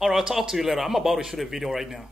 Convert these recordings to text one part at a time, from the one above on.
All right, I'll talk to you later. I'm about to shoot a video right now.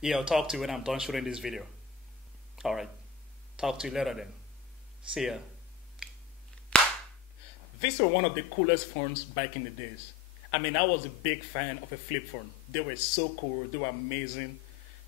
Yeah, I'll talk to you when I'm done shooting this video. All right. Talk to you later then. See ya. These were one of the coolest phones back in the days. I mean, I was a big fan of a flip phone. They were so cool. They were amazing.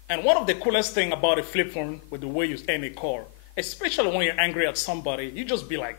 And one of the coolest thing about a flip phone was the way you end a call. Especially when you're angry at somebody, you just be like,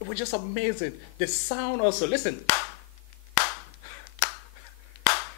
it was just amazing. The sound also, listen.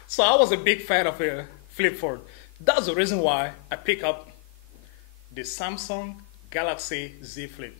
So I was a big fan of a flip phone. That's the reason why I pick up the Samsung Galaxy Z Flip.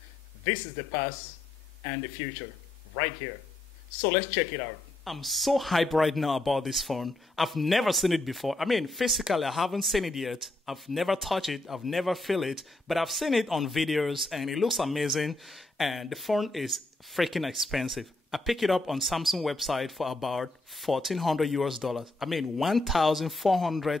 This is the past and the future right here. So let's check it out. I'm so hyped right now about this phone. I've never seen it before. I mean, physically, I haven't seen it yet. I've never touched it. I've never feel it. But I've seen it on videos and it looks amazing. And the phone is freaking expensive. I picked it up on Samsung website for about $1,400 US. I mean, 1,400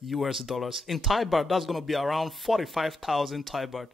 US. In Thai baht, that's going to be around 45,000 Thai baht.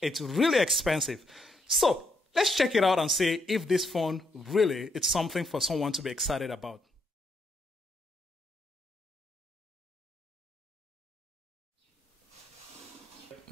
It's really expensive. So let's check it out and see if this phone really is something for someone to be excited about.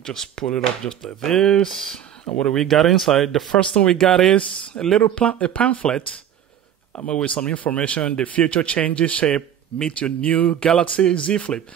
Just pull it up just like this. And what do we got inside? The first thing we got is a little pamphlet. With some information. The future changes shape. Meet your new Galaxy Z Flip.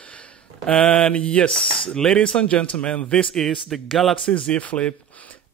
And yes, ladies and gentlemen, this is the Galaxy Z Flip.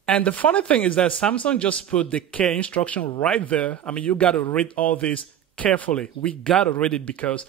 And the funny thing is that Samsung just put the care instruction right there. I mean, you got to read all this carefully. We got to read it because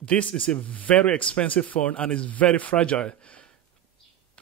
this is a very expensive phone and it's very fragile.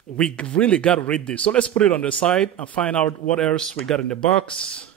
We really got to read this. So let's put it on the side and find out what else we got in the box.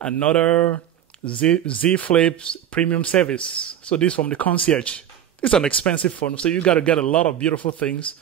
Another Z Flip's premium service. So this from the concierge. It's an expensive phone, so you got to get a lot of beautiful things.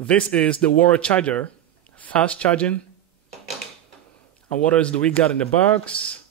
This is the wall charger, fast charging. And what else do we got in the box?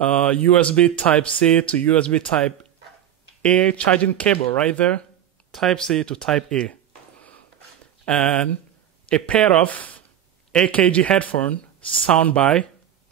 USB Type-C to USB Type-A charging cable right there. Type-C to Type-A. And a pair of AKG headphone, sound by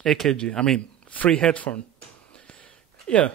AKG. I mean, free headphone. Yeah.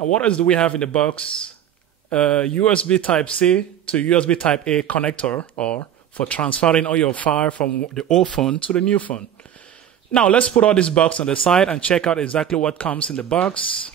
And what else do we have in the box? USB Type-C to USB Type-A connector, or for transferring all your file from the old phone to the new phone. Now, let's put all this box on the side and check out exactly what comes in the box.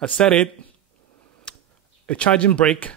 I said it. A charging brick.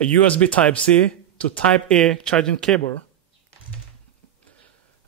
A USB Type-C to Type-A charging cable.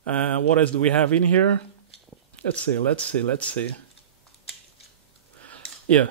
What else do we have in here? Let's see. Yeah,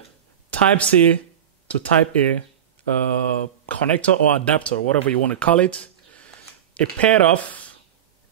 Type-C to Type-A connector or adapter, whatever you want to call it. A pair of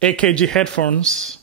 AKG headphones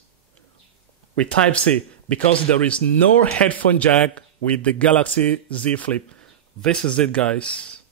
with Type-C because there is no headphone jack with the Galaxy Z Flip. This is it, guys.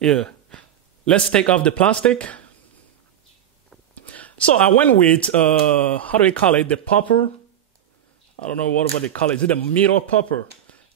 Yeah. Let's take off the plastic. So I went with, how do we call it? The popper. I don't know whatever they call it. Is it a mirror popper?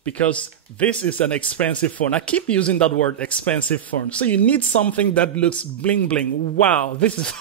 Because this is an expensive phone. I keep using that word, expensive phone. So you need something that looks bling bling. Wow, this is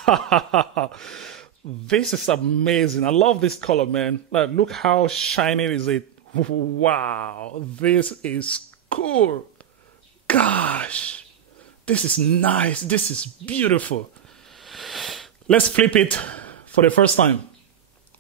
this is amazing. I love this color, man. Like, look how shiny is it. Wow, this is cool. Gosh, this is nice. This is beautiful. Let's flip it for the first time.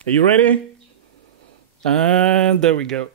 Are you ready? And there we go.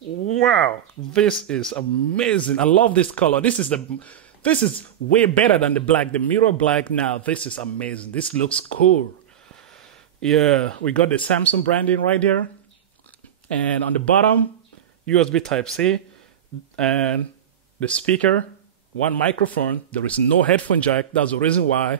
Wow, this is amazing. I love this color. This is way better than the black, the mirror black. Now this is amazing. This looks cool. Yeah, we got the Samsung branding right here. And on the bottom, USB Type-C and the speaker, one microphone. There is no headphone jack. That's the reason why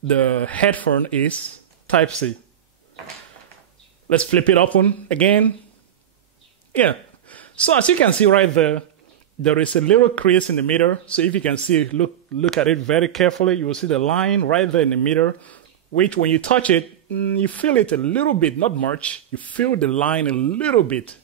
the headphone is Type-C. Let's flip it open again. Yeah. So as you can see right there, there is a little crease in the middle. So if you can see, look at it very carefully, you will see the line right there in the middle, which when you touch it, you feel it a little bit, not much. You feel the line a little bit.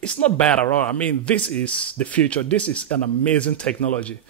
It's not bad at all. I mean, this is the future. This is an amazing technology.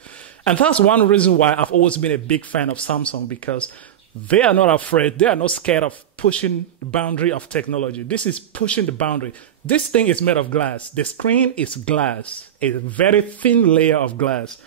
And that's one reason why I've always been a big fan of Samsung, because they are not afraid. They are not scared of pushing the boundary of technology. This is pushing the boundary. This thing is made of glass. The screen is glass, a very thin layer of glass.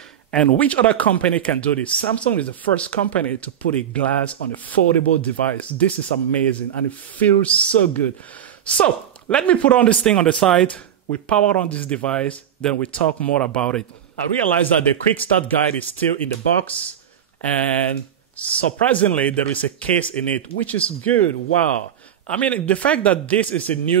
And which other company can do this? Samsung is the first company to put a glass on a foldable device. This is amazing and it feels so good. So let me put on this thing on the side. We power on this device, then we talk more about it. I realized that the quick start guide is still in the box, and surprisingly, there is a case in it, which is good. Wow. I mean, the fact that this is a new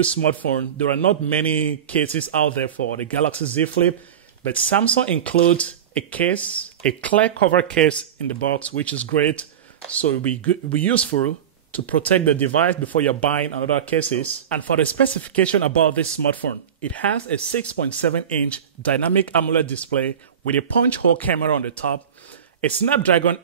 smartphone, there are not many cases out there for the Galaxy Z Flip, but Samsung includes a case, a clear cover case in the box, which is great. So it'll be useful to protect the device before you're buying another cases. And for the specification about this smartphone, it has a 6.7-inch dynamic AMOLED display with a punch hole camera on the top, a Snapdragon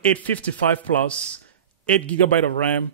855 Plus, 8GB of RAM,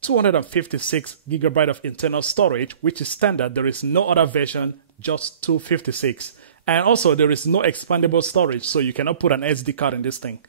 256GB of internal storage, which is standard. There is no other version, just 256. And also there is no expandable storage, so you cannot put an SD card in this thing.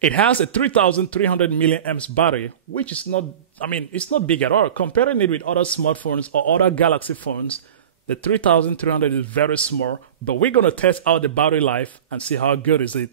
It has a 3,300 milliamp battery, which is not, I mean, it's not big at all. Comparing it with other smartphones or other Galaxy phones, the 3,300 is very small, but we're going to test out the battery life and see how good is it.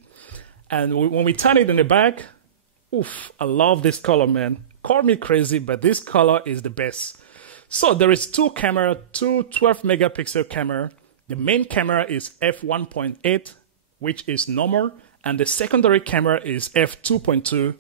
And when we turn it in the back, oof, I love this color, man. Call me crazy, but this color is the best. So there is two 12 megapixel camera. The main camera is f1.8, which is normal. And the secondary camera is f2.2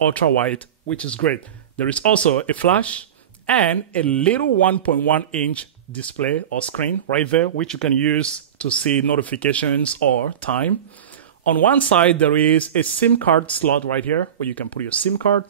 ultra wide, which is great. There is also a flash and a little 1.1-inch display or screen right there, which you can use to see notifications or time. On one side, there is a SIM card slot right here where you can put your SIM card.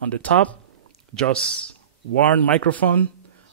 On the top, just one microphone.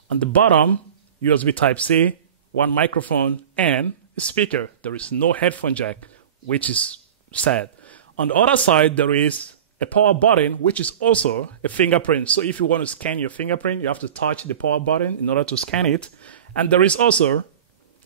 On the bottom, USB Type-C, one microphone, and a speaker. There is no headphone jack, which is sad. On the other side, there is a power button, which is also a fingerprint. So if you want to scan your fingerprint, you have to touch the power button in order to scan it. And there is also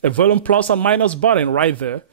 a volume plus and minus button right there,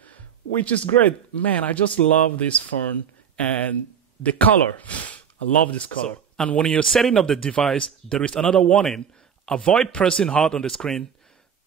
which is great. Man, I just love this phone and the color. I love this color. And when you're setting up the device, there is another warning. Avoid pressing hard on the screen.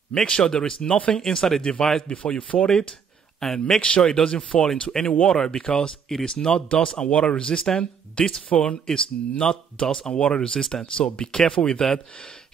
Make sure there is nothing inside the device before you fold it. And make sure it doesn't fall into any water because it is not dust and water resistant. This phone is not dust and water resistant. So be careful with that.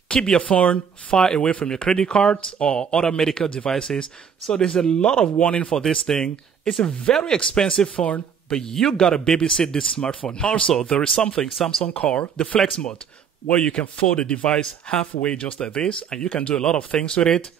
Keep your phone far away from your credit cards or other medical devices. So there's a lot of warning for this thing. It's a very expensive phone, but you gotta babysit this smartphone. Also, there is something Samsung call the Flex Mode, where you can fold the device halfway just like this, and you can do a lot of things with it,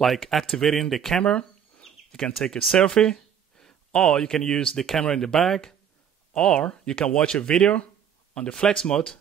like activating the camera. You can take a selfie, or you can use the camera in the back, or you can watch a video on the Flex Mode.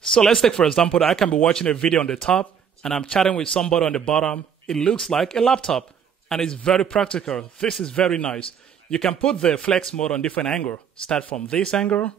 So let's take, for example, that I can be watching a video on the top, and I'm chatting with somebody on the bottom. It looks like a laptop, and it's very practical. This is very nice. You can put the Flex Mode on different angles. Start from this angle,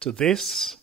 to this,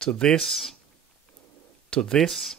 to this, to this,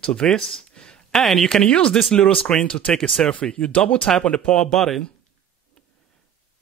to this. And you can use this little screen to take a selfie. You double tap on the power button.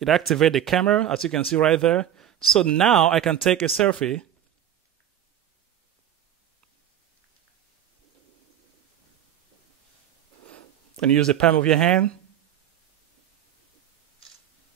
It activates the camera, as you can see right there. So now I can take a selfie. And use the palm of your hand.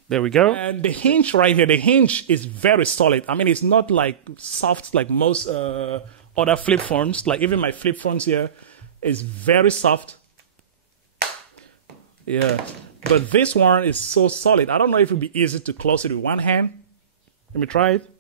There we go. And the hinge right here, the hinge is very solid. I mean, it's not like soft like most other flip phones. Like even my flip phones here is very soft. Yeah. But this one is so solid. I don't know if it would be easy to close it with one hand. Let me try it.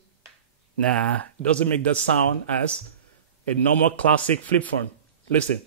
Nah, it doesn't make that sound as a normal classic flip phone. Listen.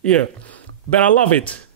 Yeah, but I love it.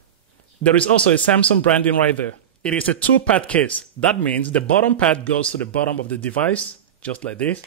There is also a Samsung branding right there. It is a two-part case. That means the bottom part goes to the bottom of the device, just like this.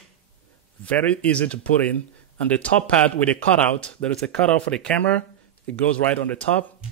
Very easy to put in. And the top part with a cutout, there is a cutout for the camera. It goes right on the top.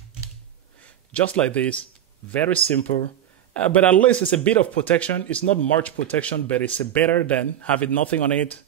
Just like this. Very simple. But at least it's a bit of protection. It's not much protection, but it's better than having nothing on it.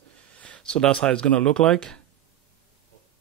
So that's how it's going to look like.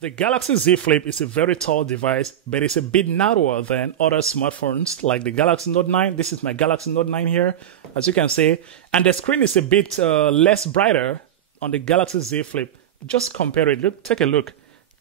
The Galaxy Z Flip is a very tall device, but it's a bit narrower than other smartphones like the Galaxy Note 9. This is my Galaxy Note 9 here, as you can see. And the screen is a bit less brighter on the Galaxy Z Flip. just compare it. Look, take a look.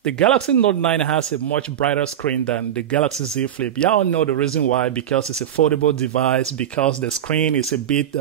The Galaxy Note 9 has a much brighter screen than the Galaxy Z Flip. Y'all know the reason why, because it's a foldable device, because the screen is a bit,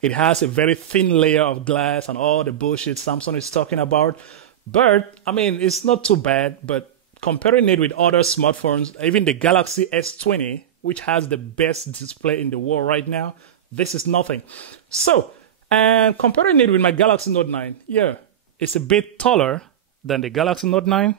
it has a very thin layer of glass and all the bullshit Samsung is talking about. But, I mean, it's not too bad, but comparing it with other smartphones, even the Galaxy S20, which has the best display in the world right now, this is nothing. So, and comparing it with my Galaxy Note 9, yeah, it's a bit taller than the Galaxy Note 9.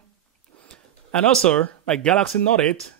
And also, my Galaxy Note 8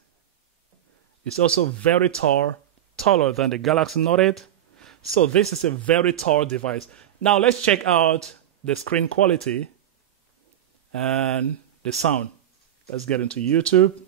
is also very taller than the Galaxy Note 8. So this is a very tall device. Now let's check out the screen quality and the sound. Let's get into YouTube.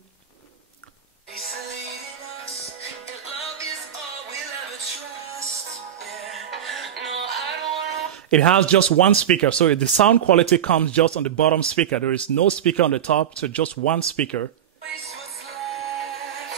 It has just one speaker, so the sound quality comes just on the bottom speaker. There is no speaker on the top, so just one speaker.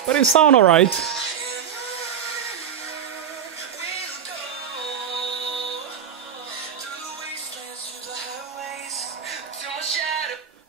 But it sounds alright.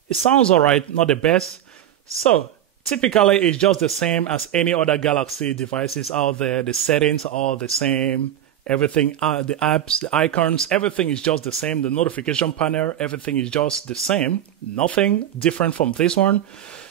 It sounds alright, not the best. So, typically it's just the same as any other Galaxy devices out there. The settings are all the same. Everything, the apps, the icons, everything is just the same. The notification panel, everything is just the same. Nothing different from this one.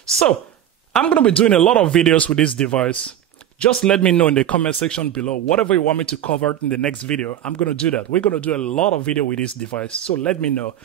So, I'm going to be doing a lot of videos with this device. Just let me know in the comment section below whatever you want me to cover in the next video. I'm going to do that. We're going to do a lot of video with this device. So let me know.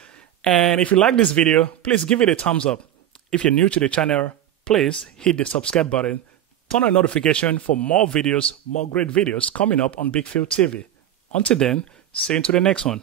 And if you like this video, please give it a thumbs up. If you're new to the channel, please hit the subscribe button. Turn on notification for more videos, more great videos coming up on Big Phil TV. Until then, see you to the next one.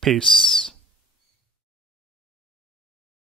Peace.